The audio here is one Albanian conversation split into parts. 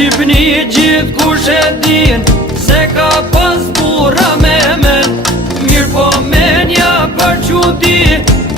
Shqipni gjithë kush e din se ka pas burra me men. Mirë po menja për qudi,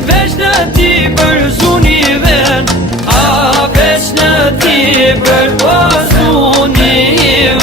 veç në ti për zuni ven. A veç në ti për zuni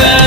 ven.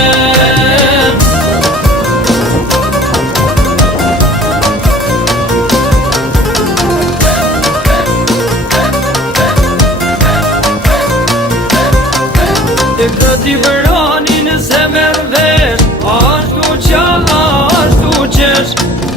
E këti vëranin se merë vesh, ashtu qa, ashtu qesh.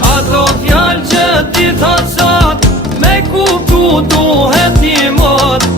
Ato fjallë që ti thot sot, me kuptu duhet një mot.